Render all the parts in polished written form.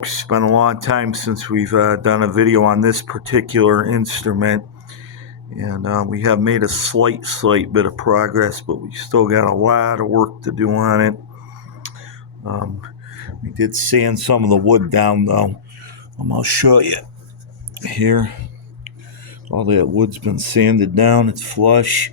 It's been a long time since we've done a video on this particular instrument, and we have made a slight bit of progress, but we still got a lot of work to do on it. We did sand some of the wood down though. I'll show you here. All that wood's been sanded down. It's flush.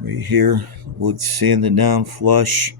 Right here, wood's sanded down flush.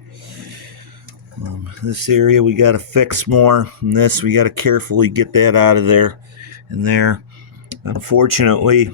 This area we got to fix more, and this we got to carefully get that out of there and there. Unfortunately,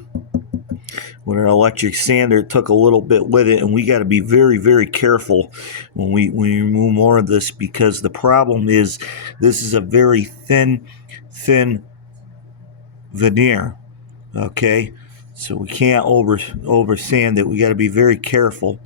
with our electric sander, it took a little bit with it, and we got to be very careful when we remove more of this, because the problem is this is a very thin veneer. Okay, so we can't over sand it. We got to be very careful,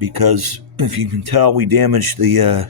because if you can tell, we damaged the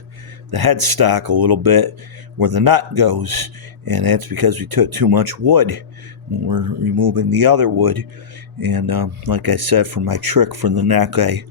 headstock a little bit where the nut goes, and that's because we took too much wood when we're removing the other wood. And like I said, for my trick for the neck, I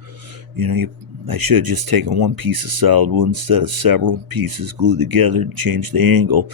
should have just taken one piece of solid wood instead of several pieces glued together to change the angle,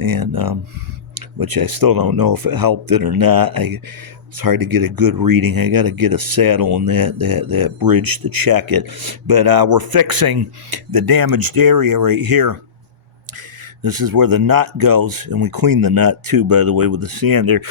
and which I still don't know if it helped it or not. It's hard to get a good reading. I got to get a saddle on that bridge to check it. But we're fixing the damaged area right here. This is where the nut goes, and we clean the nut too, by the way, with the sander.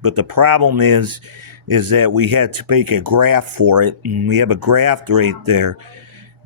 But the problem is that we had to make a graft for it, and we have a graft right there.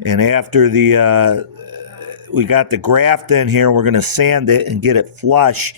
And after we got the graft in here, we're going to sand it and get it flush,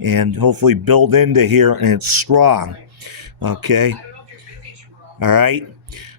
and hopefully build into here, and it's strong. Okay. All right.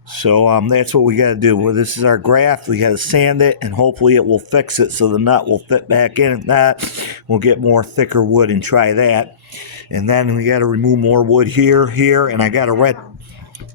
So that's what we got to do. Well, this is our graft. We got to sand it, and hopefully it will fix it so the nut will fit back in. If not, we'll get more thicker wood and try that. And then we got to remove more wood here, and I got a red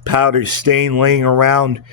powder stain laying around.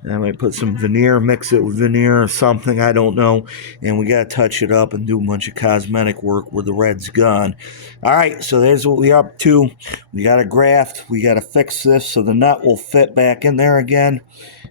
And I might put some veneer, mix it with veneer or something, I don't know. And we got to touch it up and do a bunch of cosmetic work where the red's gone. All right, so there's what we're up to. We got a graft. We got to fix this so the nut will fit back in there again.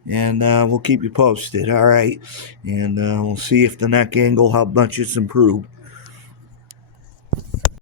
And we'll keep you posted, all right? And we'll see if the neck angle, how much it's improved.